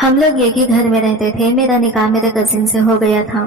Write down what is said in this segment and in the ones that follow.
हम लोग एक ही घर में रहते थे। मेरा निकाह मेरे कजिन से हो गया था।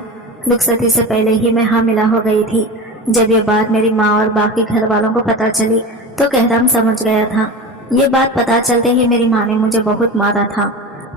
रुखसती से पहले ही मैं हामिला हो गई थी। जब ये बात मेरी माँ और बाकी घर वालों को पता चली तो कहराम समझ गया था। ये बात पता चलते ही मेरी माँ ने मुझे बहुत मारा था,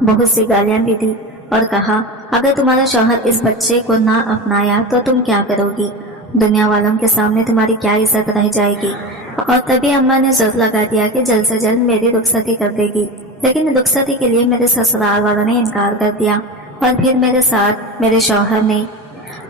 बहुत सी गालियाँ भी दी और कहा, अगर तुम्हारा शौहर इस बच्चे को ना अपनाया तो तुम क्या करोगी? दुनिया वालों के सामने तुम्हारी क्या इज्जत रह जाएगी? और तभी अम्मा ने जोर लगा दिया कि जल्द से जल्द मेरी रुखसती कर देगी। लेकिन रुखसती के लिए मेरे ससुराल वालों ने इनकार कर दिया और फिर मेरे साथ मेरे शौहर ने।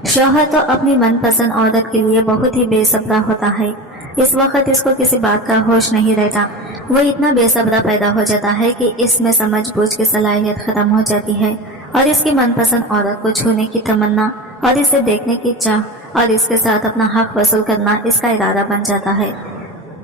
शौहर तो अपनी मनपसंद औरत के लिए बहुत ही बेसब्रा होता है। इस वक्त इसको किसी बात का होश नहीं रहता। वो इतना बेसब्रा पैदा हो जाता है कि इसमें समझ बूझ की सलाहियत खत्म हो जाती है और इसकी मनपसंद औरत को छूने की तमन्ना और इसे देखने की चाह और इसके साथ अपना हक वसूल करना इसका इरादा बन जाता है।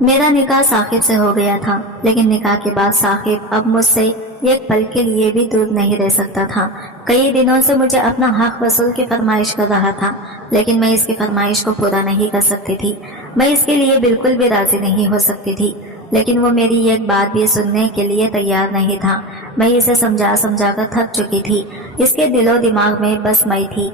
मेरा निकाह साकिब से हो गया था, लेकिन निकाह के बाद साकिब अब मुझसे एक पल के लिए भी दूर नहीं रह सकता था। कई दिनों से मुझे अपना हक वसूल की फरमाइश कर रहा था, लेकिन मैं इसकी फरमाइश को पूरा नहीं कर सकती थी। मैं इसके लिए बिल्कुल भी राजी नहीं हो सकती थी, लेकिन वो मेरी एक बात भी सुनने के लिए तैयार नहीं था। मैं इसे समझा समझा कर थक चुकी थी। इसके दिलो दिमाग में बस मैं थी,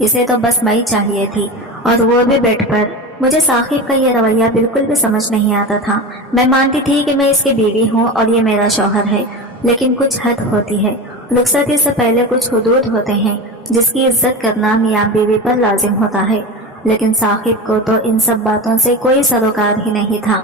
इसे तो बस मैं चाहिए थी, और वो भी बेड पर। मुझे साकिब का ये रवैया बिल्कुल भी समझ नहीं आता था। मैं मानती थी कि मैं इसकी बीवी हूँ और ये मेरा शौहर है, लेकिन कुछ हद होती है। रुखसती से पहले कुछ हुदूद होते हैं जिसकी इज्जत करना मियाँ बीवी पर लाजिम होता है। लेकिन साकिब को तो इन सब बातों से कोई सरोकार ही नहीं था।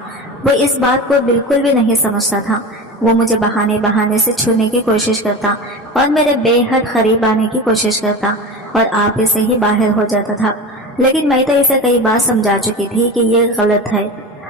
वो इस बात को बिल्कुल भी नहीं समझता था। वो मुझे बहाने बहाने से छूने की कोशिश करता और मेरे बेहद करीब आने की कोशिश करता और आप से ही बाहर हो जाता था। लेकिन मैं तो इसे कई बार समझा चुकी थी कि ये गलत है।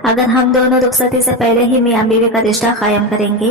अगर हम दोनों रुखसती से पहले ही मियाँ बीवी का रिश्ता कायम करेंगे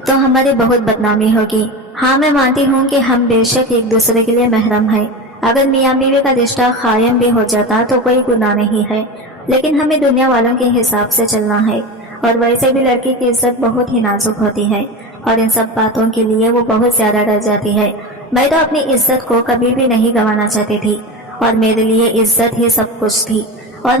तो हमारी बहुत बदनामी होगी। हाँ, मैं मानती हूँ कि हम बेशक एक दूसरे के लिए महरम हैं। अगर मियाँ बीवी का रिश्ता कायम भी हो जाता तो कोई गुनाह नहीं है, लेकिन हमें दुनिया वालों के हिसाब से चलना है। और वैसे भी लड़की की इज्जत बहुत ही नाजुक होती है और इन सब बातों के लिए वो बहुत ज्यादा डर जाती है। मैं तो अपनी इज्जत को कभी भी नहीं गंवाना चाहती थी और मेरे लिए इज्जत ही सब कुछ थी। और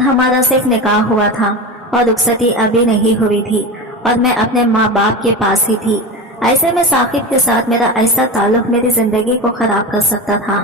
हमारा सिर्फ निकाह हुआ था और रुखसती अभी नहीं हुई थी और मैं अपने माँ बाप के पास ही थी। ऐसे में साकिब के साथ मेरा ऐसा ताल्लुक मेरी जिंदगी को खराब कर सकता था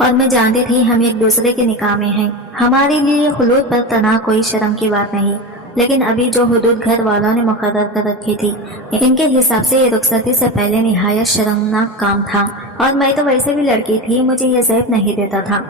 और मैं जानती थी हम एक दूसरे के निकाह में हैं। हमारे लिए खुलूद पर तना कोई शर्म की बात नहीं, लेकिन अभी जो हुदूद घर वालों ने मुकर्रर कर रखी थी, इनके हिसाब से ये रुखसती से पहले निहायत शर्मनाक काम था। और मैं तो वैसे भी लड़की थी, मुझे ये ज़ैब नहीं देता था।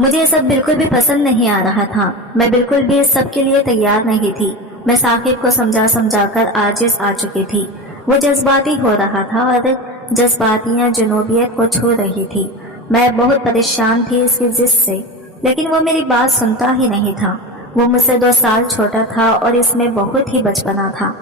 मुझे ये सब बिल्कुल भी पसंद नहीं आ रहा था। मैं बिल्कुल भी इस सब के लिए तैयार नहीं थी। मैं साकिब को समझा समझा कर आजिज आ चुकी थी। वो जज्बाती हो रहा था और जज्बातियाँ जुनूबियत को छू रही थी। मैं बहुत परेशान थी इसकी जिद से, लेकिन वो मेरी बात सुनता ही नहीं था। वो मुझसे 2 साल छोटा था और इसमें बहुत ही बचपना था,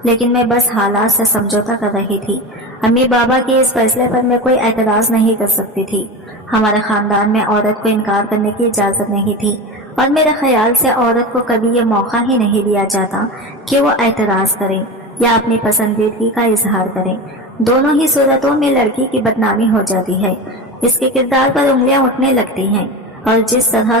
लेकिन मैं बस हालात से समझौता कर रही थी। अम्मी बाबा के इस फैसले पर मैं कोई एतराज़ नहीं कर सकती थी। हमारे खानदान में औरत को इनकार करने की इजाज़त नहीं थी और मेरे ख्याल से औरत को कभी ये मौका ही नहीं दिया जाता कि वो एतराज़ करे या अपनी पसंदीदगी का इजहार करे। दोनों ही सूरतों में लड़की की बदनामी हो जाती है, इसके किरदार पर उंगलियां उठने लगती हैं। और जिस तरह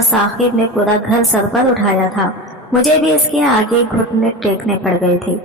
साकिब ने पूरा घर सर पर उठाया था, मुझे भी इसके आगे घुटने टेकने पड़ गए थे,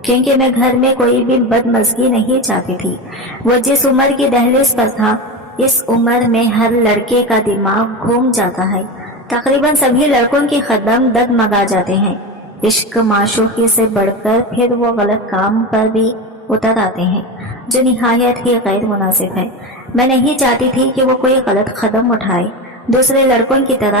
क्योंकि मैं घर में कोई भी बदमज़गी नहीं चाहती थी। वो जिस उम्र की दहलीज पर था, इस उम्र में हर लड़के का दिमाग घूम जाता है। तकरीबन सभी लड़कों के कदम डगमगा जाते हैं। इश्क माशूकी से बढ़कर फिर वो गलत काम पर भी उतर आते हैं, जो निहायत ही गैर मुनासिब है। मैं नहीं चाहती थी कि वो कोई गलत कदम उठाए। दूसरे लड़कों की तरह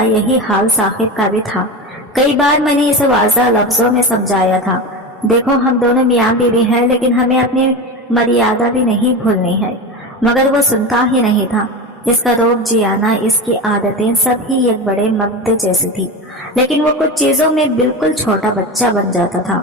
यही हाल साकिब का भी था। कई बार मैंने इसे वाज़ा लफ्जों में समझाया था, देखो हम दोनों मियाँ बीवी हैं, लेकिन हमें अपनी मर्यादा भी नहीं भूलनी है, मगर वो सुनता ही नहीं था। इसका रोब जियाना, इसकी आदतें सब ही एक बड़े मर्द जैसी थी, लेकिन वो कुछ चीज़ों में बिल्कुल छोटा बच्चा बन जाता था।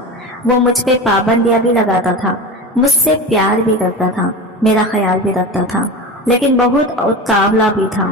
वो मुझ पे पाबंदियां भी लगाता था, मुझसे प्यार भी करता था, मेरा ख्याल भी रखता था, लेकिन बहुत उतावला भी था।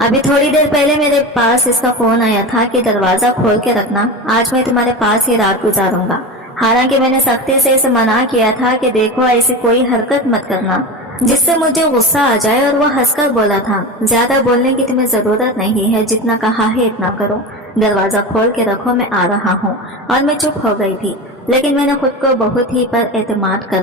अभी थोड़ी देर पहले मेरे पास इसका फोन आया था कि दरवाजा खोल के रखना, आज मैं तुम्हारे पास ही रात गुजारूंगा। हालांकि मैंने सख्ती से इसे मना किया था कि देखो ऐसी कोई हरकत मत करना जिससे मुझे गुस्सा आ जाए, और वो हंसकर बोला था, ज्यादा बोलने की तुम्हें जरूरत नहीं है, जितना कहा है इतना करो, दरवाजा खोल के रखो, मैं आ रहा हूँ। और मैं चुप हो गई थी। लेकिन मैंने खुद को बहुत ही पर एतमाद कर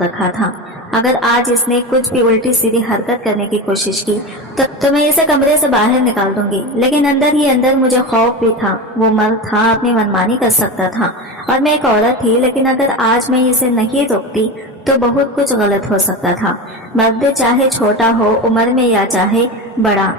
रखा था। अगर आज इसने कुछ भी उल्टी सीधी हरकत करने की कोशिश की तो मैं इसे कमरे से बाहर निकाल दूंगी। लेकिन अंदर ही अंदर मुझे खौफ भी था। वो मर्द था, अपनी मनमानी कर सकता था और मैं एक औरत थी, लेकिन अगर आज मैं इसे नहीं रोकती तो बहुत कुछ गलत हो सकता था। मर्द चाहे छोटा हो उम्र में या चाहे बड़ा,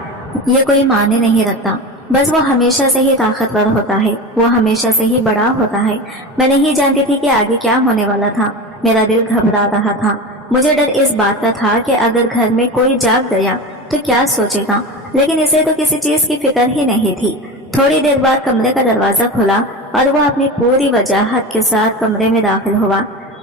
ये कोई मायने नहीं रखता। बस वो हमेशा से ही ताकतवर होता है, वो हमेशा से ही बड़ा होता है। मैं नहीं जानती थी कि आगे क्या होने वाला था। मेरा दिल घबरा रहा था। मुझे डर इस बात का था कि अगर घर में कोई जाग गया तो क्या सोचेगा, लेकिन इसे तो किसी चीज की फिक्र ही नहीं थी। थोड़ी देर बाद कमरे का दरवाजा खुला और वो अपनी पूरी वजाहत के साथ कमरे में दाखिल हुआ।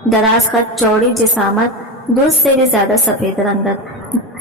दराज का चौड़ी जिसामत, दूध से भी ज्यादा सफेद रंगत,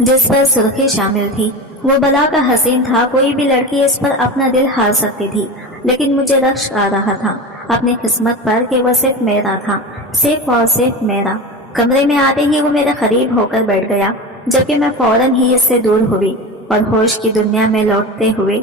जिस पर सुर्खी शामिल थी। वो बला का हसीन था। कोई भी लड़की इस पर अपना दिल हार सकती थी, लेकिन मुझे रश्क आ रहा था अपनी किस्मत पर कि वह सिर्फ मेरा था, सिर्फ और सिर्फ मेरा। कमरे में आते ही वो मेरे करीब होकर बैठ गया, जबकि मैं फौरन ही इससे दूर हुई और होश की दुनिया में लौटते हुए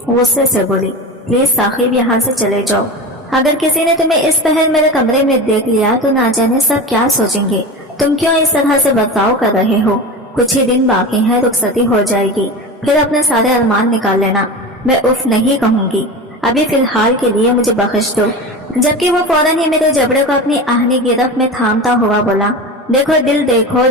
गुस्से से बोली, प्लीज साकिब, यहाँ से चले जाओ। अगर किसी ने तुम्हें इस पहर मेरे कमरे में देख लिया तो ना जाने सब क्या सोचेंगे। तुम क्यों इस तरह से बर्ताव कर रहे हो? कुछ ही दिन बाकी है, रुखसती हो जाएगी, फिर अपने सारे अरमान निकाल लेना। मैं उफ नहीं कहूंगी, अभी फिलहाल के लिए मुझे बख्श दो। जबकि वो फौरन ही मेरे जबड़े को अपनी आहनी गिरफ्त में थामता हुआ बोला, देखो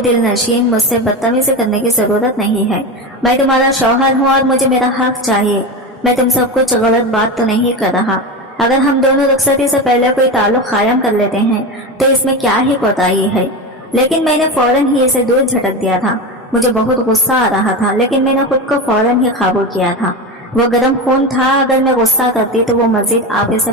दिल नशीन, मुझसे बदतमीजी करने की जरूरत नहीं है। मैं तुम्हारा शौहर हूँ और मुझे मेरा हक चाहिए। मैं तुम सब कुछ गलत बात तो नहीं कर रहा। अगर हम दोनों रुखसती से पहले कोई ताल्लुक कायम कर लेते हैं तो इसमें क्या ही कोताही है। लेकिन मैंने फौरन ही इसे दूर झटक दिया था। मुझे बहुत गुस्सा आ रहा था, लेकिन मैंने खुद को फौरन ही काबू किया था। वो गर्म खून था, अगर मैं गुस्सा करती तो वो मजीद आपे से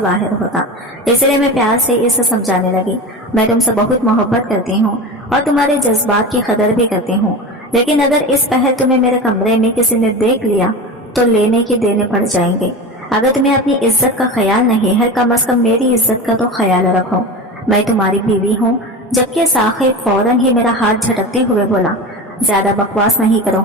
बाहर होता। इसलिए मैं प्यार से इसे समझाने लगी, मैं तुमसे बहुत मोहब्बत करती हूँ और तुम्हारे जज्बात की कदर भी करती हूँ, लेकिन अगर इस पहर तुम्हें मेरे कमरे में किसी ने देख लिया तो लेने के देने पड़ जाएंगे। अगर तुम्हें अपनी इज्जत का ख्याल नहीं है, कम अज कम मेरी इज्जत का तो ख्याल रखो। मैं तुम्हारी बीवी हूँ। जबकि साकिब फौरन ही मेरा हाथ झटकते हुए बोला, ज्यादा बकवास नहीं करो,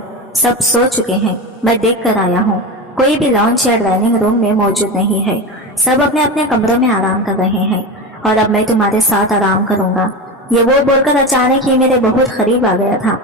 सब सो चुके हैं, मैं देख कर आया हूँ। कोई भी लॉन्च या डाइनिंग रूम में मौजूद नहीं है, सब अपने अपने कमरों में आराम कर रहे हैं और अब मैं तुम्हारे साथ आराम करूंगा। ये वो बोलकर अचानक ही मेरे बहुत करीब आ गया था,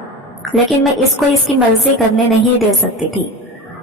लेकिन मैं इसको इसकी मर्जी करने नहीं दे सकती थी।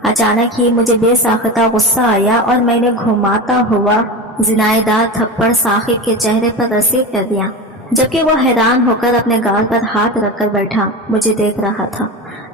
अचानक ही मुझे बेसाख्ता गुस्सा आया और मैंने घुमाता हुआ जिनायदार थप्पड़ साकिब के चेहरे पर रसीद कर दिया, जबकि वो हैरान होकर अपने गाल पर हाथ रखकर बैठा मुझे देख रहा था।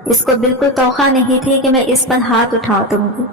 इसको बिल्कुल तौखा नहीं थी कि मैं इस पर हाथ उठा दूंगी,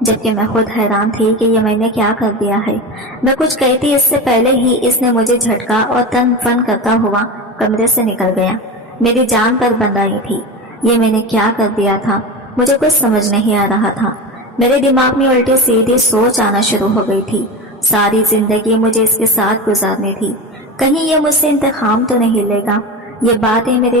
जबकि मैं खुद हैरान थी कि ये मैंने क्या कर दिया है। मैं कुछ कहती इससे पहले ही इसने मुझे झटका और तन फन करता हुआ कमरे से निकल गया। मेरी जान पर बंद आई थी। ये मैंने क्या कर दिया था, मुझे कुछ समझ नहीं आ रहा था। मेरे दिमाग में उल्टी सीधी सोच आना शुरू हो गई थी। सारी जिंदगी मुझे इसके साथ गुजारनी थी, कहीं ये मुझसे इंतकाम तो नहीं लेगा। ये बातें मेरे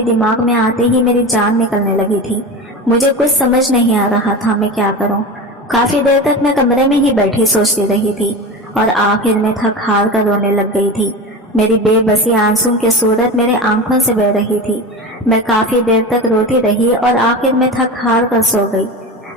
दिमाग में आते ही मेरी जान निकलने लगी थी। मुझे कुछ समझ नहीं आ रहा था मैं क्या करूं। काफी देर तक मैं कमरे में ही बैठी सोचती रही थी और आखिर में थक हार कर रोने लग गई थी। मेरी बेबसी आंसू की सूरत मेरे आंखों से बह रही थी। मैं काफी देर तक रोती रही और आखिर में थक हार कर सो गई।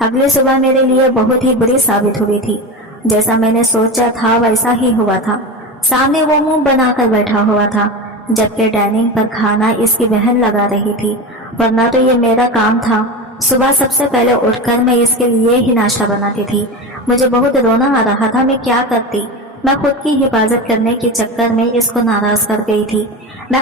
अगली सुबह मेरे लिए बहुत ही बुरी साबित हुई थी। जैसा मैंने सोचा था वैसा ही हुआ था। सामने वो मुंह बनाकर बैठा हुआ था, जबकि डाइनिंग पर खाना इसकी बहन लगा रही थी, वरना तो ये मेरा काम था। सुबह सबसे पहले उठकर मैं इसके लिए ही नाश्ता बनाती थी। मुझे बहुत रोना आ रहा था, मैं क्या करती। मैं खुद की हिफाजत करने के चक्कर में इसको नाराज कर गई थी। मैं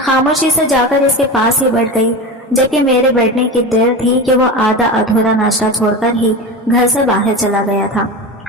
खामोशी से जाकर इसके पास ही बैठ गई, जबकि मेरे बैठने की देर थी कि वो आधा अधूरा नाश्ता छोड़कर ही घर से बाहर चला गया था।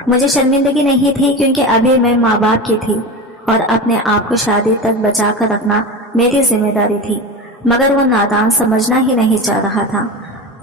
मुझे शर्मिंदगी नहीं थी, क्योंकि अभी मैं माँ बाप की थी और अपने आप को शादी तक बचा कर रखना मेरी जिम्मेदारी थी। मगर वो नादान समझना ही नहीं चाह रहा था,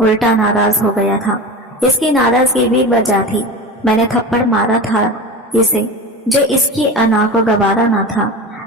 उल्टा नाराज हो गया था। इसकी नाराजगी भी वजह थी। मैंने थप्पड़ मारा था इसे, जो इसकी अना को गवारा ना था।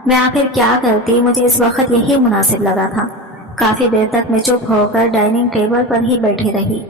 मैं आखिर क्या करती, मुझे इस वक्त यही मुनासिब लगा था। काफी देर तक मैं चुप होकर डाइनिंग टेबल पर ही बैठी रही।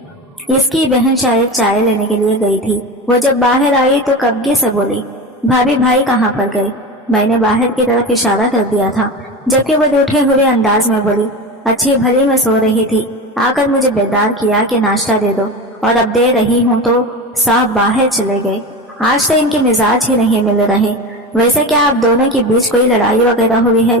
इसकी बहन शायद चाय लेने के लिए गई थी। वो जब बाहर आई तो कब्जे से बोली, भाभी भाई कहाँ पर गए? मैंने बाहर की तरफ इशारा कर दिया था, जबकि वो रूठे हुए अंदाज में बोली, अच्छी भली मैं सो रही थी, आकर मुझे बेदार किया कि नाश्ता दे दो, और अब दे रही हूँ तो साहब बाहर चले गए। आज से इनके मिजाज ही नहीं मिल रहे। वैसे क्या आप दोनों के बीच कोई लड़ाई वगैरह हुई है?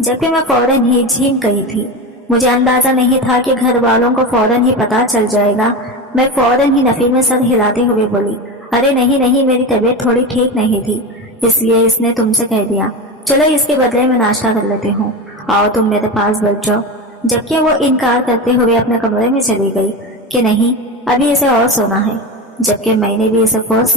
जबकि मैं फौरन ही झीम गई थी। मुझे अंदाजा नहीं था कि घर वालों को फौरन ही पता चल जाएगा। मैं फौरन ही नफी में सर हिलाते हुए बोली, अरे नहीं नहीं, मेरी तबीयत थोड़ी ठीक नहीं थी, इसलिए इसने तुमसे कह दिया। चलो इसके बदले में नाश्ता कर लेती हूँ, आओ तुम मेरे पास बैठ जाओ। जबकि वो इनकार करते हुए अपने कमरे में चली गई कि नहीं, अभी इसे और सोना है। जबकि मैंने भी इसे फोर्स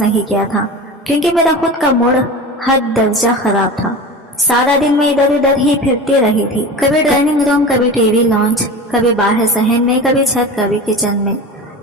नहीं किया था, क्योंकि मेरा खुद का मूड हद दर्जा खराब था। सारा दिन मैं इधर उधर ही फिरती रही थी, कभी डाइनिंग रूम, कभी टीवी लॉन्च, कभी बाहर सहन में, कभी छत, कभी किचन में।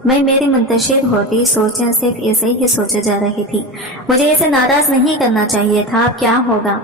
मैं मेरी मुंतशिर होती सोचें सिर्फ ऐसे ही सोचे जा रही थी। मुझे इसे नाराज नहीं करना चाहिए था। अब क्या होगा?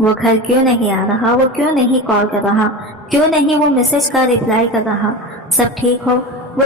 वो घर क्यों नहीं आ रहा? वो क्यों नहीं कॉल कर रहा? क्यों नहीं वो मैसेज का रिप्लाई कर रहा? सब ठीक हो,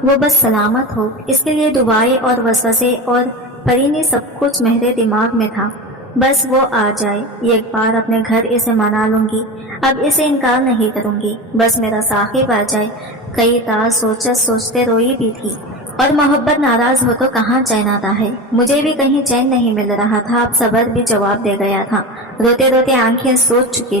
वो बस सलामत हो, इसके लिए दुआएं और वसवसे और परीनी सब कुछ मेरे दिमाग में था। बस वो आ जाए, एक बार अपने घर इसे मना लूंगी। अब इसे इनकार नहीं करूंगी, बस मेरा साहिब आ जाए। कई तार सोचते रोई भी थी। और मोहब्बत नाराज हो तो कहाँ चैन आता है। मुझे भी कहीं चैन नहीं मिल रहा था। अब सबर भी जवाब दे गया था। रोते रोते आंखें सोच चुकी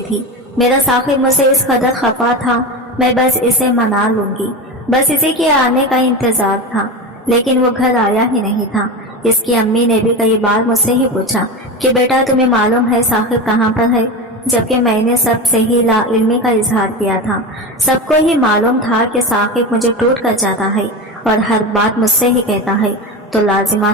थी। मेरा साहिब मुझसे इस कदर खफा था, मैं बस इसे मना लूंगी। बस इसी के आने का इंतजार था, लेकिन वो घर आया ही नहीं था। इसकी अम्मी ने भी कई बार मुझसे ही पूछा कि बेटा तुम्हें मालूम है साहिब कहाँ पर है? जबकि मैंने सब से ही लाइल्मी का इजहार किया था। सबको ही मालूम था कि साहिब मुझे टूट कर जाता है और हर बात मुझसे ही कहता है, तो लाजिमा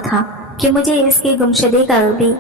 था कि मुझे इसकी गुमशुदगी का भी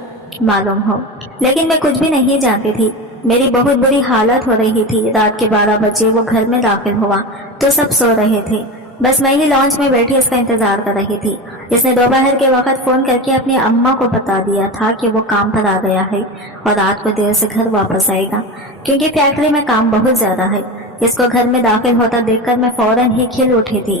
मालूम हो। लेकिन मैं कुछ भी नहीं जानती थी। मेरी बहुत बुरी हालत हो रही थी। रात के 12 बजे वो घर में दाखिल हुआ तो सब सो रहे थे। बस मैं ही लॉन्च में बैठी इसका इंतजार कर रही थी। इसने दोपहर के वक्त फोन करके अपनी अम्मा को बता दिया था कि वो काम पर आ गया है और रात को देर से घर वापस आएगा, क्योंकि फैक्ट्री में काम बहुत ज्यादा है। इसको घर में दाखिल होता देखकर मैं फौरन ही खिल उठी थी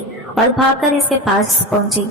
और भागकर इसके पास पहुंची,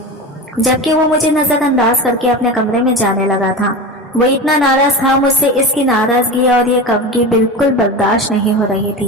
जबकि वो मुझे नजरअंदाज करके अपने कमरे में जाने लगा था। वो इतना नाराज था मुझसे। इसकी नाराजगी और ये कबगी बिल्कुल बर्दाश्त नहीं हो रही थी।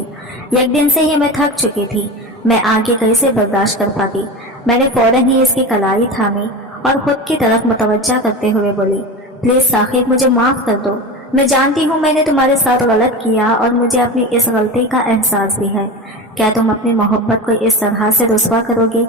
एक दिन से ही मैं थक चुकी थी। मैं आगे कैसे बर्दाश्त कर पाती। मैंने फौरन ही इसकी कलाई थामी और खुद की तरफ मुतवज्जा करते हुए बोली, प्लीज साहिब मुझे माफ कर दो। मैं जानती हूँ मैंने तुम्हारे साथ गलत किया और मुझे अपनी इस गलती का एहसास भी है। क्या तुम अपनी मोहब्बत को इस तरह से रुस्वा करोगे?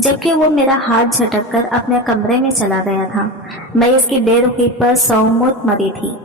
जबकि वो मेरा हाथ झटक कर अपने कमरे में चला गया था। मैं इसकी बेरुखी पर सौमुत मरी थी।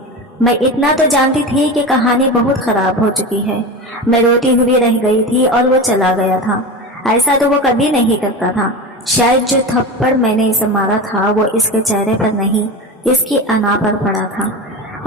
मैं इतना तो जानती थी कि कहानी बहुत खराब हो चुकी है। मैं रोती हुई रह गई थी और वो चला गया था। ऐसा तो वो कभी नहीं करता था। शायद जो थप्पड़ मैंने इसे मारा था वो इसके चेहरे पर नहीं, इसकी अना पर पड़ा था।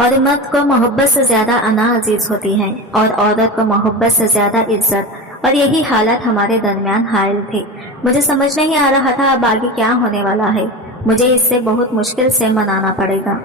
और मर्द को मोहब्बत से ज्यादा अना अजीज होती है और औरत को मोहब्बत से ज्यादा इज्जत। और यही हालत हमारे दरमियान हायल थी। मुझे समझ नहीं आ रहा था अब आगे क्या होने वाला है। मुझे इससे बहुत मुश्किल से मनाना पड़ेगा,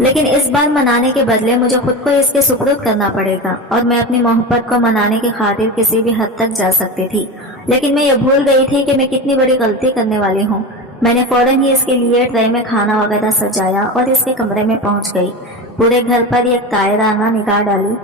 लेकिन इस बार मनाने के बदले मुझे खुद को इसके सुपुर्द करना पड़ेगा। और मैं अपनी मोहब्बत को मनाने की खातिर किसी भी हद तक जा सकती थी, लेकिन मैं ये भूल गई थी कि मैं कितनी बड़ी गलती करने वाली हूँ। मैंने फौरन ही इसके लिए ट्रे में खाना वगैरह सजाया और इसके कमरे में पहुंच गई। पूरे घर पर एक तायराना निगाह डाली।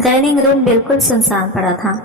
डाइनिंग रूम बिल्कुल सुनसान पड़ा था।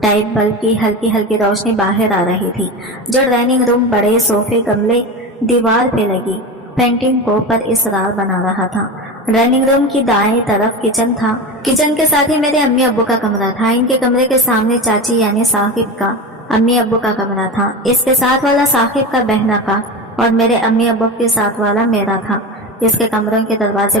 टाइप बल्ब की हल्की हल्की रोशनी बाहर आ रही थी, जो डाइनिंग रूम, बड़े सोफे, गमले, दीवार पे लगी पेंटिंग को पर इसरार बना रहा था। डाइनिंग रूम की दाएं तरफ किचन था। किचन के साथ ही मेरे अम्मी अब्बू का कमरा था। इनके कमरे के सामने चाची यानी साहिब का अम्मी अब्बू का कमरा था। इसके साथ वाला साहिब का बहना का और मेरे अम्मी अब्बू के साथ वाला मेरा था। इसके कमरों के दरवाजे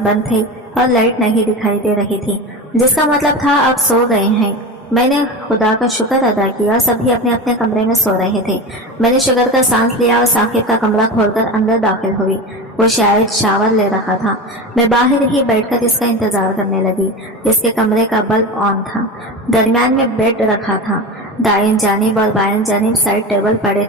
बंद थे और लाइट नहीं दिखाई दे रही थी, जिसका मतलब था अब सो गए हैं। मैंने खुदा का शुक्र अदा किया। सभी अपने अपने कमरे में सो रहे थे। मैंने शुगर का सांस लिया और साहिब का कमरा खोलकर अंदर दाखिल हुई। वो शायद शावर ले रहा था। मैं बाहर ही बैठकर इसका इंतजार करने लगी। इसके कमरे का बल्ब ऑन था। दरमियान में बेड रखा था। दाएं जानिब और बाएं जानिब साइड टेबल पड़े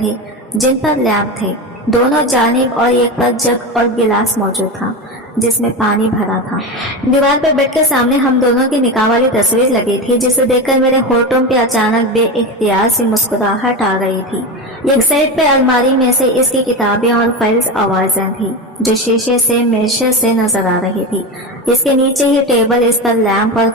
थे, जिन पर लैंप थे। दोनों जानिब और एक पर जग और गिलास मौजूद था, जिसमें पानी भरा था। दीवार पर बेड के सामने हम दोनों की निकाह वाली तस्वीर लगी थी, जिसे देखकर मेरे होठों पे अचानक बेइख्तियार सी मुस्कुराहट आ गई थी। एक साइड पे अलमारी में से इसकी किताबें और फाइल्स आवाजें थी, जो शीशे से मेशे से नजर आ रही थी। इसके नीचे ही टेबल, इस पर लैंप और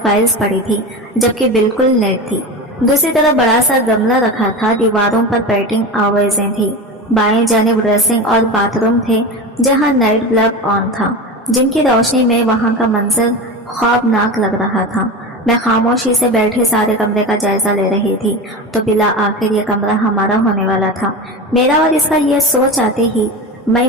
फाइल्स पड़ी थी, जबकि बिल्कुल नेट थी। दूसरी तरफ बड़ा सा गमला रखा था। दीवारों पर पेंटिंग आवाजें थी। बाएं जानिब ड्रेसिंग और बाथरूम थे, जहाँ नाइट बल्ब ऑन था, जिनकी रोशनी में वहां का मंजर خوابناک لگ رہا تھا۔ میں خاموشی سے بیٹھے سارے کمرے کا جائزہ لے رہی تھی تو بلا آخر یہ کمرہ ہمارا ہونے والا تھا۔ میرا اور اس کا یہ سوچ آتے ہی میں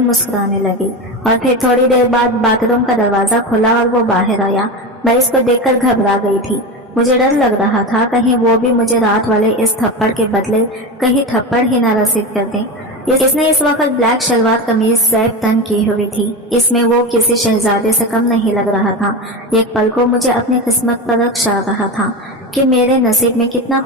مسکرانے لگی، اور پھر تھوڑی دیر بعد باتھ روم کا دروازہ کھلا اور وہ باہر آیا۔ میں اس کو دیکھ کر گھبرا گئی تھی۔ مجھے ڈر لگ رہا تھا کہیں وہ بھی مجھے رات والے اس تھپڑ کے بدلے کہیں تھپڑ ہی نہ رسید کر دیں۔ اس نے اس وقت بلیک شلوار قمیض زیب تن کی ہوئی تھی، اس میں وہ کسی شہزادے سے کم نہیں لگ رہا تھا۔ ایک پل کو مجھے اپنی قسمت پر رخ آ رہا تھا کہ میرے نصیب میں کتنا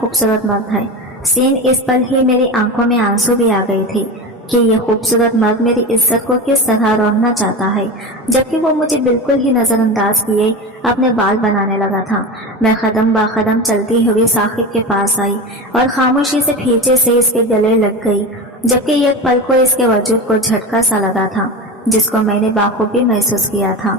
خوبصورت مرد ہے۔ سین اس پل ہی میری آنکھوں میں آنسو بھی آ گئی تھی کہ یہ خوبصورت مرد میری عزت کو کس طرح روندنا چاہتا ہے، جبکہ وہ مجھے بالکل ہی نظر انداز کیے اپنے بال بنانے لگا تھا۔ میں قدم با قدم چلتی ہوئی ثاقب کے پاس آئی اور خاموشی سے پیچھے سے اس کے گلے لگ گئی، جبکہ ایک پل کو اس کے وجود کو جھٹکا سا لگا تھا جس کو میں نے بخوبی محسوس کیا تھا۔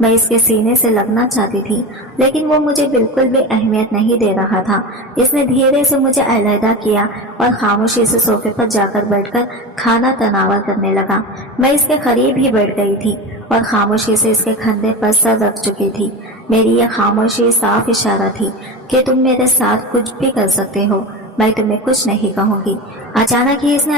میں اس کے سینے سے لگنا چاہتی تھی لیکن وہ مجھے بالکل بھی اہمیت نہیں دے رہا تھا۔ اس نے دھیرے سے مجھے علیحدہ کیا اور خاموشی سے صوفے پر جا کر بیٹھ کر کھانا تناول کرنے لگا۔ میں اس کے قریب ہی بیٹھ گئی تھی اور خاموشی سے اس کے کندھے پر سر رکھ چکی تھی۔ میری یہ خاموشی صاف اشارہ تھی کہ تم میرے ساتھ کچھ بھی کر سکتے ہو، میں تمہیں کچھ نہیں کہوں گی۔ اچانک ہی اس نے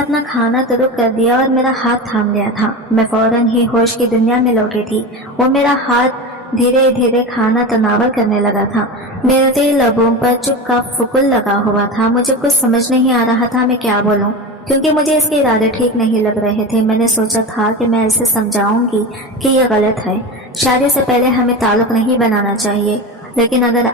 اپنا کھانا ترک کر دیا اور میرا ہاتھ تھام لیا تھا۔ میں فوراً ہی ہوش کی دنیا میں لوٹی تھی۔ وہ میرا ہاتھ دھیرے دھیرے کھانا تناول کرنے لگا تھا۔ میرے لبوں پر چپ کا فکل لگا ہوا تھا۔ مجھے کچھ سمجھ نہیں آ رہا تھا میں کیا بولوں، کیونکہ مجھے اس کے ارادے ٹھیک نہیں لگ رہے تھے۔ میں نے سوچا تھا کہ میں اسے سمجھاؤں گی کہ یہ غلط ہے، شادی سے پہلے ہمیں تعلق نہیں بنانا چاہیے، لیکن اگر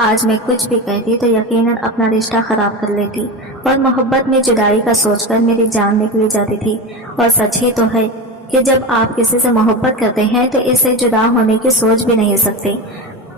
آج میں کچھ بھی کہتی تو یقیناً اپنا رشتہ خراب کر لیتی، اور محبت میں جدائی کا سوچ کر میری جان نکلی جاتی تھی۔ اور سچ ہی تو ہے کہ جب آپ کسی سے محبت کرتے ہیں تو اس سے جدا ہونے کی سوچ بھی نہیں سکتے۔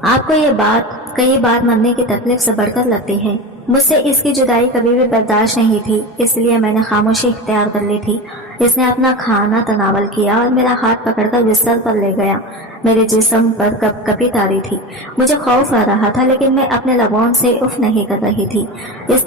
آپ کو یہ بات کئی بار مرنے کی تکلیف سے بڑھ کر لگتی ہے۔ مجھ سے اس کی جدائی کبھی بھی برداشت نہیں تھی، اس لیے میں نے خاموشی اختیار کر لی تھی۔ اس نے اپنا کھانا تناول کیا اور میرا ہاتھ پکڑ کر بستر پر لے گیا۔ میرے جسم پر کپ کپی تاری تھی، مجھے خوف آ رہا تھا لیکن میں اپنے لبوں سے اف نہیں کر رہی تھی۔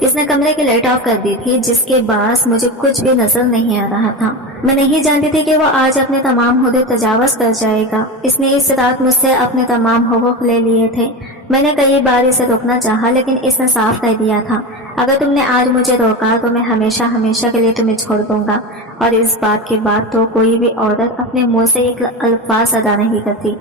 اس نے کمرے کی لائٹ آف کر دی تھی جس کے باعث مجھے کچھ بھی نظر نہیں آ رہا تھا۔ میں نہیں جانتی تھی کہ وہ آج اپنے تمام عہدے تجاوز کر جائے گا۔ اس نے اس رات مجھ سے اپنے تمام حقوق لے لیے تھے۔ میں نے کئی بار اسے روکنا چاہا لیکن اس نے صاف کہہ دیا تھا، اگر تم نے آج مجھے روکا تو میں ہمیشہ ہمیشہ کے لیے تمہیں چھوڑ دوں گا۔ اور اس بات کے بعد تو کوئی بھی عورت اپنے منہ سے ایک الفاظ ادا نہیں کرتی،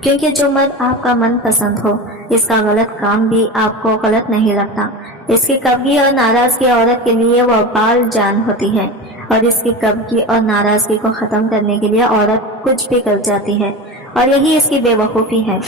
کیونکہ جو مرد آپ کا من پسند ہو اس کا غلط کام بھی آپ کو غلط نہیں لگتا۔ اس کی کبگی اور ناراضگی عورت کے لیے وہ بال جان ہوتی ہے، اور اس کی کبگی اور ناراضگی کو ختم کرنے کے لیے عورت کچھ بھی کر جاتی ہے، اور یہی اس کی بے وقوفی ہے۔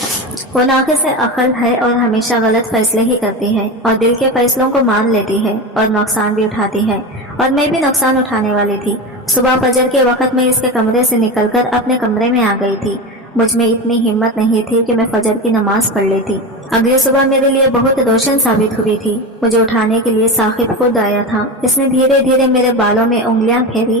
وہ ناقص عقل ہے اور ہمیشہ غلط فیصلے ہی کرتی ہے، اور دل کے فیصلوں کو مان لیتی ہے اور نقصان بھی اٹھاتی ہے، اور میں بھی نقصان اٹھانے والی تھی۔ صبح فجر کے وقت میں اس کے کمرے سے نکل کر اپنے کمرے میں آ گئی تھی۔ مجھ میں اتنی ہمت نہیں تھی کہ میں فجر کی نماز پڑھ لیتی۔ اگلی صبح میرے لیے بہت روشن ثابت ہوئی تھی۔ مجھے اٹھانے کے لیے ثاقب خود آیا تھا۔ اس نے دھیرے دھیرے میرے بالوں میں انگلیاں پھیری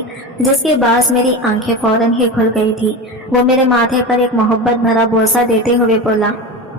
جس کے باعث میری آنکھیں فوراً ہی کھل گئی تھی۔ وہ میرے ماتھے پر ایک محبت بھرا بوسہ دیتے ہوئے بولا،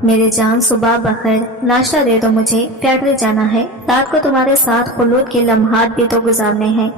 میری جان صبح بخیر، ناشتہ دے دو مجھے، فیکٹری جانا ہے، رات کو تمہارے ساتھ خلود کے لمحات بھی تو گزارنے ہیں۔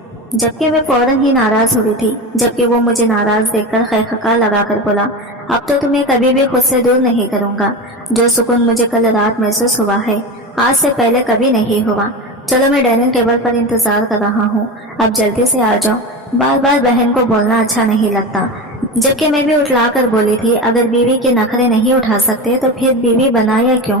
جبکہ میں فوراً ہی ناراض ہو گئی تھی، جبکہ وہ مجھے ناراض دیکھ کر خیخکا لگا کر بولا، اب تو تمہیں کبھی بھی خود سے دور نہیں کروں گا۔ جو سکون مجھے کل رات محسوس ہوا ہے آج سے پہلے کبھی نہیں ہوا۔ چلو میں ڈائننگ ٹیبل پر انتظار کر رہا ہوں، اب جلدی سے آ جاؤ۔ بار بار بہن کو بولنا اچھا نہیں لگتا، جبکہ میں بھی اٹھلا کر بولی تھی اگر بیوی کے نخرے نہیں اٹھا سکتے تو پھر بیوی بنایا کیوں؟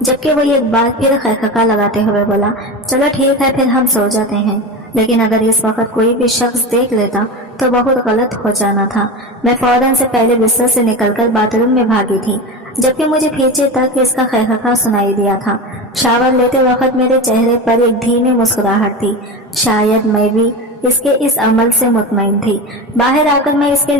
جبکہ وہ ایک بار پھر خیخکا لگاتے ہوئے بولا، چلو ٹھیک ہے پھر ہم سو جاتے ہیں۔ لیکن اگر اس وقت کوئی بھی شخص دیکھ لیتا تو بہت غلط ہو جانا تھا۔ میں فوراً سے پہلے بستر سے نکل کر باتھ روم میں بھاگی تھی، جبکہ مجھے پیچھے تک اس کا خیخکا سنائی دیا تھا۔ شاور لیتے وقت میرے چہرے پر ایک دھیمی مسکراہٹ تھی، شاید میں بھی اس کے اس عمل سے مطمئن تھی۔ باہر آ کر میں اس کے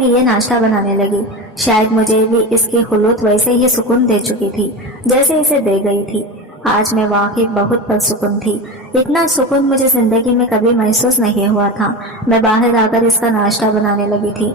لیے ناشتہ بنانے لگی، شاید مجھے بھی اس کی خلوت ویسے ہی سکون دے چکی تھی جیسے اسے دے گئی تھی۔ آج میں واقعی بہت پرسکون تھی، اتنا سکون مجھے زندگی میں کبھی محسوس نہیں ہوا تھا۔ میں باہر آ کر اس کا ناشتہ بنانے لگی تھی،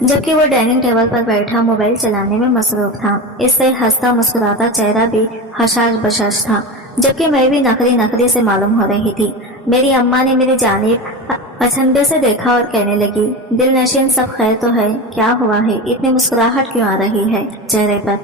جبکہ وہ ڈائننگ ٹیبل پر بیٹھا موبائل چلانے میں مصروف تھا۔ اس سے ہنستا مسکراتا چہرہ بھی حشاش بشاش تھا، جبکہ میں بھی نخری سے معلوم ہو رہی تھی۔ میری اماں نے میری جانب اچنبے سے دیکھا اور کہنے لگی، دل نشین سب خیر تو ہے، کیا ہوا ہے، اتنی مسکراہٹ کیوں آ رہی ہے چہرے پر؟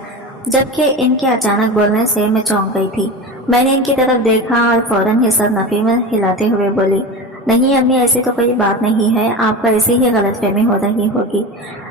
जबकि इनके अचानक बोलने से मैं चौंक गई थी। मैंने इनकी तरफ देखा और फौरन ही सर नफी में हिलाते हुए बोली, नहीं अम्मी, ऐसी तो कोई बात नहीं है, आपको ऐसी ही गलतफहमी हो रही होगी।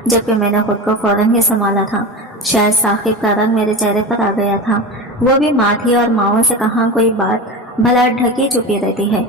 जबकि मैंने खुद को फौरन ही संभाला था। शायद साकिब का रंग मेरे चेहरे पर आ गया था। वो भी माँ थी और माँओं से कहाँ कोई बात भला ढकी छुपी रहती है।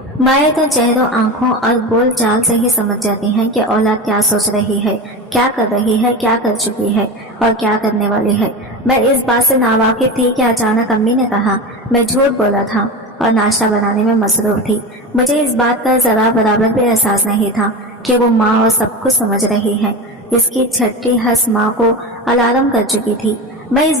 माएँ तो चेहरों, आंखों और बोल चाल से ही समझ जाती हैं कि औलाद क्या सोच रही है, क्या कर रही है, क्या कर चुकी है और क्या करने वाली है। मैं इस बात से नावाकिफ थी कि अचानक अम्मी ने कहा मैं झूठ बोला था और नाश्ता बनाने में मसरूफ थी। मुझे इस बात का जरा बराबर भी एहसास नहीं था कि वो माँ और सब कुछ समझ रही है। इसकी छठी हंस माँ को अलार्म कर चुकी थी। मैं इस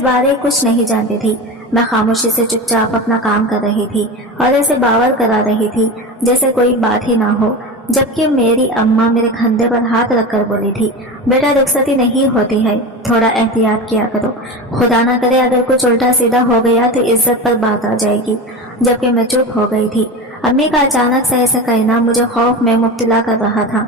बारे कुछ नहीं जानती थी। मैं खामोशी से चुपचाप अपना काम कर रही थी और ऐसे बावर करा रही थी जैसे कोई बात ही ना हो। जबकि मेरी अम्मा मेरे कंधे पर हाथ रखकर बोली थी, बेटा रुखसती नहीं होती है, थोड़ा एहतियात किया करो, खुदा ना करे अगर कुछ उल्टा सीधा हो गया तो इज्जत पर बात आ जाएगी। जबकि मैं चुप हो गई थी। अम्मी का अचानक से ऐसा कहना मुझे खौफ में मुब्तला कर रहा था।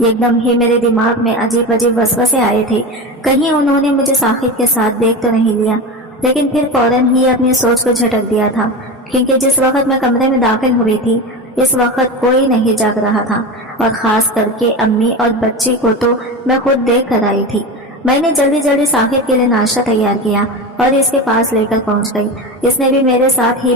एकदम ही मेरे दिमाग में अजीब अजीब वसवसे आए थे। कहीं उन्होंने मुझे साकिब के साथ देख तो नहीं लिया, लेकिन फिर फौरन ही अपनी सोच को झटक दिया था, क्योंकि जिस वक्त मैं कमरे में दाखिल हुई थी इस वक्त कोई नहीं जाग रहा था और खास करके अम्मी और बच्ची को तो मैं खुद देख कर आई थी। मैंने जल्दी जल्दी साकिब के लिए नाश्ता तैयार किया और इसके पास लेकर पहुंच गई। इसने भी मेरे साथ ही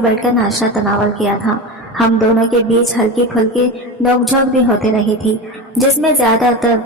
बैठकर नाश्ता तनावल किया था। हम दोनों के बीच हल्की फुल्की नोकझोंक भी होती रही थी, जिसमें ज्यादातर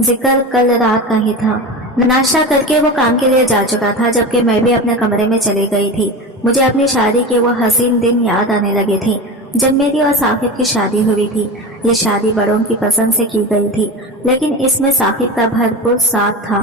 जिक्र कल रात का ही था। नाश्ता करके वो काम के लिए जा चुका था, जबकि मैं भी अपने कमरे में चली गई थी। मुझे अपनी शादी के वो हसीन दिन याद आने लगे थे जब मेरी और साकिब की शादी हुई थी। ये शादी बड़ों की पसंद से की गई थी, लेकिन इसमें साकिब का भरपूर साथ था।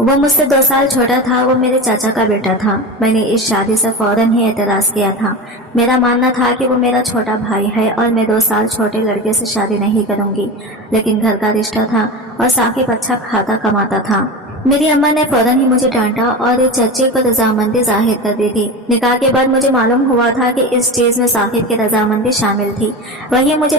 वो मुझसे 2 साल छोटा था, वो मेरे चाचा का बेटा था। मैंने इस शादी से फौरन ही एतराज किया था। मेरा मानना था कि वो मेरा छोटा भाई है और मैं 2 साल छोटे लड़के से शादी नहीं करूंगी, लेकिन घर का रिश्ता था और साकिब अच्छा खाता कमाता था। मेरी अम्मा ने फौरन ही मुझे डांटा और चचे को रजामंदी जाहिर कर दी थी। निकाह के बाद मुझे मालूम हुआ था कि इस चीज में साकिब की रजामंदी शामिल थी। वही मुझे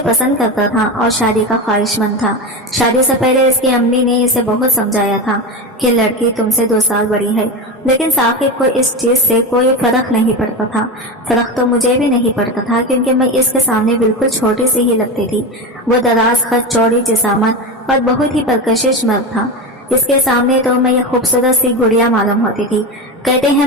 पसंद करता था और शादी का ख्वाहिशमंद था। शादी से पहले इसकी अम्मी ने इसे बहुत समझाया था कि लड़की तुमसे 2 साल बड़ी है, लेकिन साकिब को इस चीज से कोई फर्क नहीं पड़ता था। फर्क तो मुझे भी नहीं पड़ता था, क्योंकि मैं इसके सामने बिल्कुल छोटी सी ही लगती थी। वो दराज खत, चौड़ी जिसामत और बहुत ही परकशिश मर्द था। इसके सामने तो मैं ये खूबसूरत सी गुड़िया मालूम होती थी। कहते हैं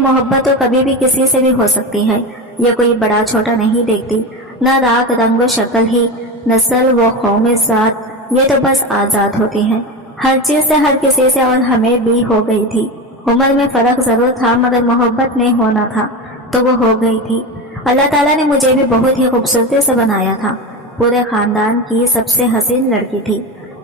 मोहब्बत तो कभी भी किसी से भी हो सकती है। ये कोई बड़ा छोटा नहीं देखती, न राग रंग व शक्ल ही, नस्ल व कौम जात, ये तो बस आजाद होती है हर चीज से, हर किसी से। और हमें भी हो गई थी। उम्र में फर्क जरूर था, मगर मोहब्बत में होना था तो वो हो गई थी। अल्लाह ताला ने मुझे भी बहुत ही खूबसूरती से बनाया था। पूरे खानदान की सबसे हसीन लड़की थी।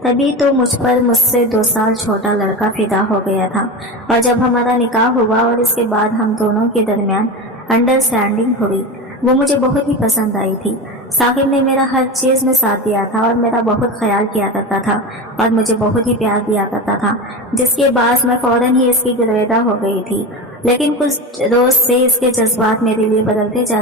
तभी तो मुझ पर मुझसे 2 साल छोटा लड़का फिदा हो गया था। और जब हमारा निकाह हुआ और इसके बाद हम दोनों के दरमियान अंडरस्टैंडिंग हुई, वो मुझे बहुत ही पसंद आई थी। साकिब ने मेरा हर चीज में साथ दिया था और मेरा बहुत ख्याल किया करता था और मुझे बहुत ही प्यार दिया करता था, जिसके बाद मैं फौरन ही इसकी गिरफ्तार हो गई थी। लेकिन कुछ रोज से इसके जज्बात मेरे लिए बदलते जा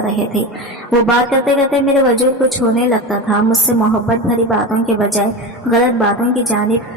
रहे थे। वो बात करते करते मेरे वजूद को छूने लगता था। मुझसे मोहब्बत भरी बातों के बजाय गलत बातों की जानिब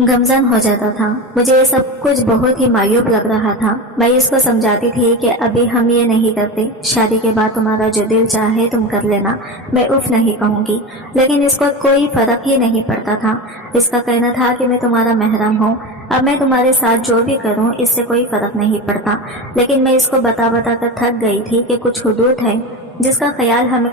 गमजन हो जाता था। मुझे ये सब कुछ बहुत ही मायूब लग रहा था। मैं इसको समझाती थी कि अभी हम ये नहीं करते, शादी के बाद तुम्हारा जो दिल चाहे तुम कर लेना, मैं उफ नहीं कहूँगी। लेकिन इसको कोई फर्क ही नहीं पड़ता था। इसका कहना था कि मैं तुम्हारा महरम हूँ, अब मैं तुम्हारे साथ जो भी करूं इससे कोई फर्क नहीं पड़ता। लेकिन मैं इसको बता बता कर थक गई थी कि कुछ हुदूद है जिसका ख्याल हमें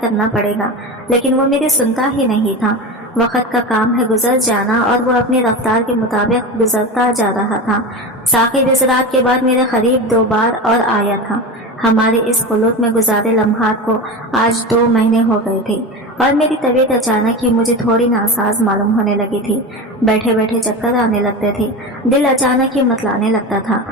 करना पड़ेगा, लेकिन वो मेरी सुनता ही नहीं था। वक्त का काम है गुजर जाना और वो अपनी रफ्तार के मुताबिक गुजरता जा रहा था। साकिब इस रात के बाद मेरे करीब 2 बार और आया था। हमारे इस खुलूत में गुजारे लम्हात को आज 2 महीने हो गए थे और मेरी तबीयत अचानक ही मुझे थोड़ी नासाज मालूम होने लगी थी। बैठे बैठे चक्कर आने लगते थे, दिल अचानक ही मतलाने लगता था।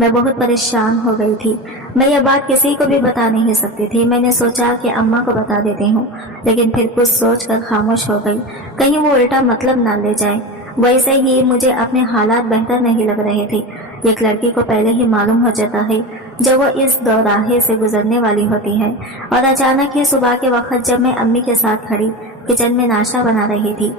मैं बहुत परेशान हो गई थी। मैं यह बात किसी को भी बता नहीं सकती थी। मैंने सोचा कि अम्मा को बता देती हूँ, लेकिन फिर कुछ सोचकर खामोश हो गई, कहीं वो उल्टा मतलब ना ले जाए। वैसे ही मुझे अपने हालात बेहतर नहीं लग रहे थे। एक लड़की को पहले ही मालूम हो जाता है जब वो इस दौराहे से गुजरने वाली होती है। और अचानक ही सुबह के वक्त जब मैं अम्मी के साथ खड़ी किचन में नाश्ता बना रही थी,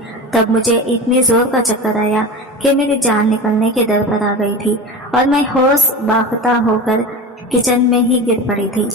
तब मुझे इतनी जोर का चक्कर आया कि मेरी जान निकलने के दर पर आ गई थी और मैं होश बाख्ता होकर किचन में ही गिर पड़ी थी।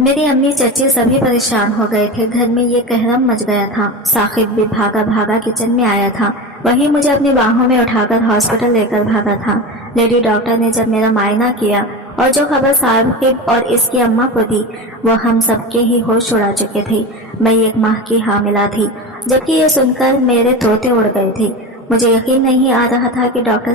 मेरी अम्मी, चच्ची सभी परेशान हो गए थे। घर में ये कहरम मच गया था। साकिब भी भागा भागा किचन में आया था। वही मुझे अपनी बाहों में उठाकर हॉस्पिटल लेकर भागा था। लेडी डॉक्टर ने जब मेरा मायना किया और जो खबर साकिब और इसकी अम्मा को दी, वो हम सबके ही होश उड़ा चुके थे। मैं 1 माह की हामिला थी, जबकि ये सुनकर मेरे तोते उड़ गए थे। मुझे यकीन नहीं आ रहा था कि डॉक्टर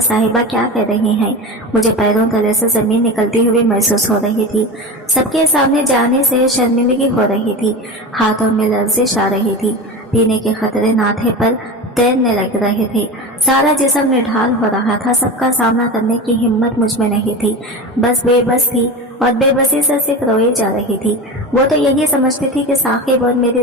साहिबा क्या कह रही हैं। मुझे पैरों तले से जमीन निकलती हुई महसूस हो रही थी। सबके सामने जाने से शर्मिंदगी हो रही थी। हाथों में लर्जिश आ रही थी। पीने के खतरे नाथे पर तैरने लग रहे थे। सारा जिस्म निढाल हो रहा था। सबका सामना करने की हिम्मत मुझ में नहीं थी। बस बेबस थी और बेबसी से सिर्फ रोई जा रही थी। वो तो यही समझती थी कि साकिब और मेरी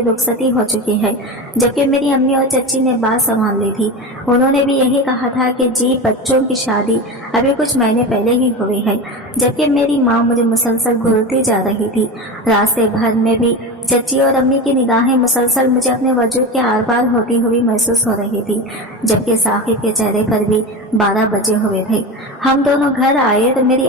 रुखसती हो चुकी है, जबकि मेरी अम्मी और चच्ची ने बात संभाल ली थी। उन्होंने भी यही कहा था कि जी, बच्चों की शादी अभी कुछ महीने पहले ही हुई है, जबकि मेरी माँ मुझे मुसलसल घूरती जा रही थी। रास्ते भर में भी चच्ची और अम्मी की निगाहें मुसलसल मुझे अपने वजूद के आर पार होती हुई महसूस हो रही थी, जबकि साकिब के चेहरे पर भी 12 बजे हुए थे। हम दोनों घर आए तो मेरी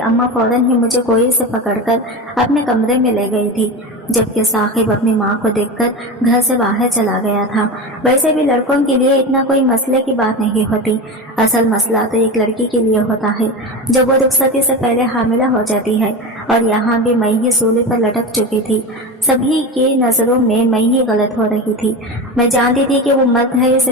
अम्मा फौरन ही मुझे गोई से पकड़कर अपने कमरे में ले गई थी, जबकि साकिब अपनी माँ को देखकर घर से बाहर चला गया था। वैसे भी लड़कों के लिए इतना कोई मसले की बात नहीं होती। असल मसला तो एक लड़की के लिए होता है जब वो रुखसती से पहले हामिला हो जाती है, और यहाँ भी मैं ही सूली पर लटक चुकी थी। सभी की नज़रों में मैं ही गलत हो रही थी। मैं जानती थी कि वो मर्द है, इसे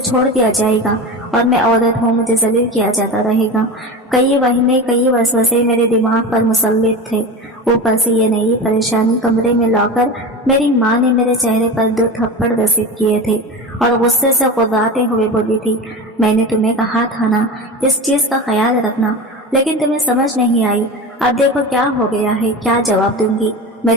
छोड़ दिया जाएगा और मैं औरत हूँ, मुझे जलील किया जाता रहेगा। कई वहमें, कई वसवसे मेरे दिमाग पर मुसल्लित थे। ऊपर से ये नई परेशानी कमरे में लाकर मेरी माँ ने मेरे चेहरे पर 2 थप्पड़ रसीद किए थे और गुस्से से गुर्राते हुए बोली थी, मैंने तुम्हें कहा था ना इस चीज़ का ख्याल रखना, लेकिन तुम्हें समझ नहीं आई। अब देखो क्या हो गया है। क्या जवाब दूंगी मैं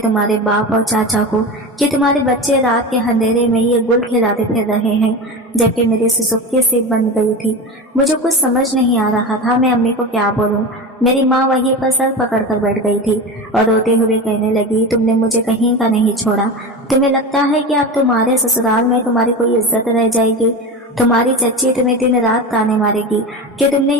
तुम्हारे बाप और चाचा को कि तुम्हारे बच्चे रात के अंधेरे में ये गुल खिलाते फिर रहे हैं, जबकि मेरी सुसुक्की सी बन गई थी। मुझे कुछ समझ नहीं आ रहा था मैं अम्मी को क्या बोलूं। मेरी माँ वहीं पर सर पकड़कर बैठ गई थी और रोते हुए कहने लगी, तुमने मुझे कहीं का नहीं छोड़ा। तुम्हें लगता है कि अब तुम्हारे ससुराल में तुम्हारी कोई इज्जत रह जाएगी? तुम्हारी चच्ची तुम्हें दिन रात ताने मारेगी कि तुमने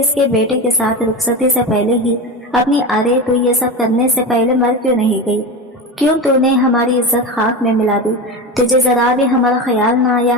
इसके बेटे के साथ रुखसती से पहले ही अपनी अरे तू ये सब करने से पहले मर क्यों नहीं गई? क्यों तूने हमारी इज्जत खाक में मिला दी? तुझे जरा भी हमारा ख्याल ना आया?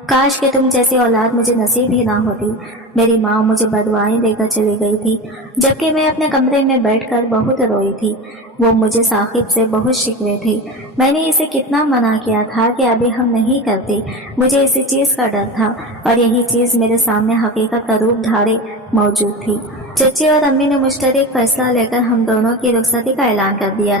काश कि तुम जैसी औलाद मुझे नसीब ही ना होती। मेरी माँ मुझे बदुआएं देकर चली गई थी, जबकि मैं अपने कमरे में बैठकर बहुत रोई थी। वो मुझे साकिब से बहुत शिकवे थे। मैंने इसे कितना मना किया था कि अभी हम नहीं करते। मुझे इसी चीज़ का डर था और यही चीज़ मेरे सामने हकीकत का रूप धारे मौजूद थी। चच्ची और अम्मी ने मुश्तरक फैसला लेकर हम दोनों की रुखसती का ऐलान कर दिया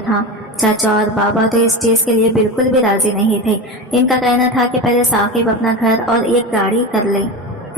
था। चाचा और बाबा तो इस चीज़ के लिए बिल्कुल भी राजी नहीं थे। इनका कहना था कि पहले साकिब अपना घर और एक गाड़ी कर ले,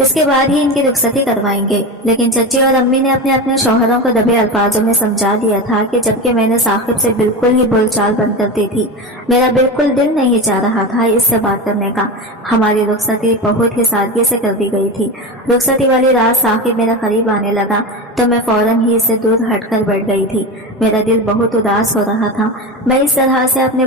इसके बाद ही इनकी रुखसती करवाएंगे। लेकिन चच्ची और अम्मी ने अपने अपने शौहरों को दबे अल्फाजों में समझा दिया था कि जबकि मैंने साकिब से बिल्कुल ही बोलचाल बंद कर दी थी, मेरा बिल्कुल दिल नहीं चाह रहा था इससे बात करने का। हमारी रुखसती बहुत ही सादगी से कर दी गई थी। रुखसती वाली रात साकिब मेरा करीब आने लगा तो मैं फौरन ही इससे दूर हटकर बैठ गई थी। मेरा दिल बहुत उदास हो रहा था। मैं इस तरह से अपने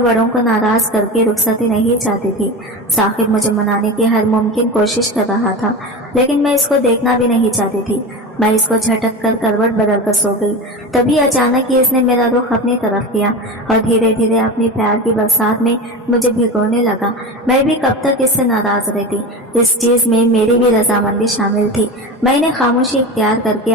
बड़ों को नाराज करके रुखसती नहीं चाहती थी। साकिब मुझे मनाने की हर मुमकिन कोशिश कर रहा था, लेकिन मैं इसको देखना भी नहीं चाहती थी। मैं इसको झटक कर करवट बदल कर सो गई। तभी अचानक ही इसने मेरा रुख अपनी तरफ किया और धीरे धीरे अपनी प्यार की बरसात में मुझे भिगोने लगा। मैं भी कब तक इससे नाराज रहती। इस चीज़ में मेरी भी रजामंदी शामिल थी। मैंने खामोशी इख्तियार करके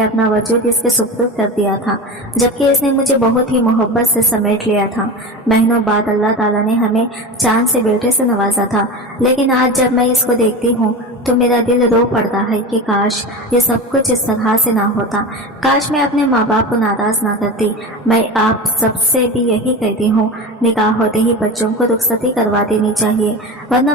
अपना वजूद इसके सुपुर्द कर दिया था, जबकि इसने मुझे बहुत ही मोहब्बत से समेट लिया था। महीनों बाद अल्लाह ताला ने हमें चांद से बेटे से नवाजा था, लेकिन आज जब मैं इसको देखती हूँ तो मेरा दिल रो पड़ता है कि काश ये सब कुछ इस तरह से ना होता। काश मैं अपने माँ बाप को नाराज ना करती। मैं आप सबसे भी यही कहती हूँ, निकाह होते ही बच्चों को रुखसती करवा देनी चाहिए, वरना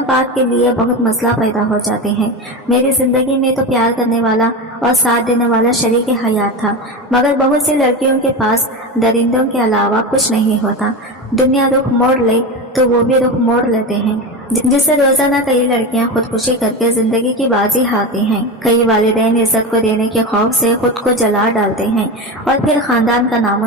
बात के लिए बहुत मसला पैदा हो जाते हैं। मेरी जिंदगी में तो प्यार करने वाला और साथ देने वाला शरीक हयात था, मगर बहुत सी लड़कियों के पास दरिंदों के अलावा कुछ नहीं होता। दुनिया रुख मोड़ ले तो वो भी रुख मोड़ लेते हैं, जिससे रोजाना कई लड़कियां खुदकुशी करके जिंदगी की बाजी हारती हैं। कई वालिदैन इज्जत को देने के खौफ से खुद को जला डालते हैं और फिर खानदान का नामो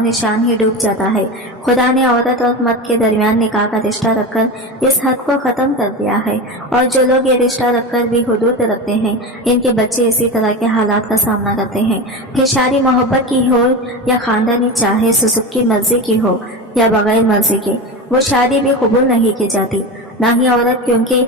निशान ही डूब जाता है। खुदा ने औरत और मर्द के दरमियान निकाह का रिश्ता रखकर इस हद को खत्म कर दिया है, और जो लोग ये रिश्ता रखकर भी हुदूद रखते हैं, इनके बच्चे इसी तरह के हालात का सामना करते हैं। फिर शादी मोहब्बत की हो या खानदानी चाहे सुसुक की मर्जी की हो, या बगैर मर्जी के वो शादी भी कबूल नहीं की जाती, ना ही औरत, क्योंकि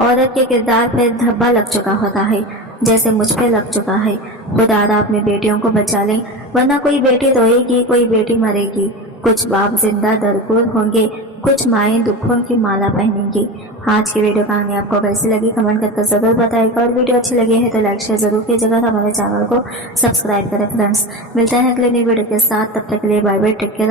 औरत के किरदार पर धब्बा लग चुका होता है जैसे मुझ पे लग चुका है। खुदा अपने बेटियों को बचा ले, वरना कोई बेटी रोएगी, कोई बेटी मरेगी, कुछ बाप जिंदा दरगुर होंगे, कुछ माएँ दुखों की माला पहनेंगी। आज की वीडियो कहानी आपको कैसी लगी कमेंट करके जरूर बताइएगा, और वीडियो अच्छी लगी है तो लाइक शेयर जरूर कीजिएगा, हमारे चैनल को सब्सक्राइब करें फ्रेंड्स। मिलते हैं अगले नई वीडियो के साथ, तब तक के लिए बाय बाय, टेक केयर,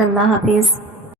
अल्लाह हाफिज।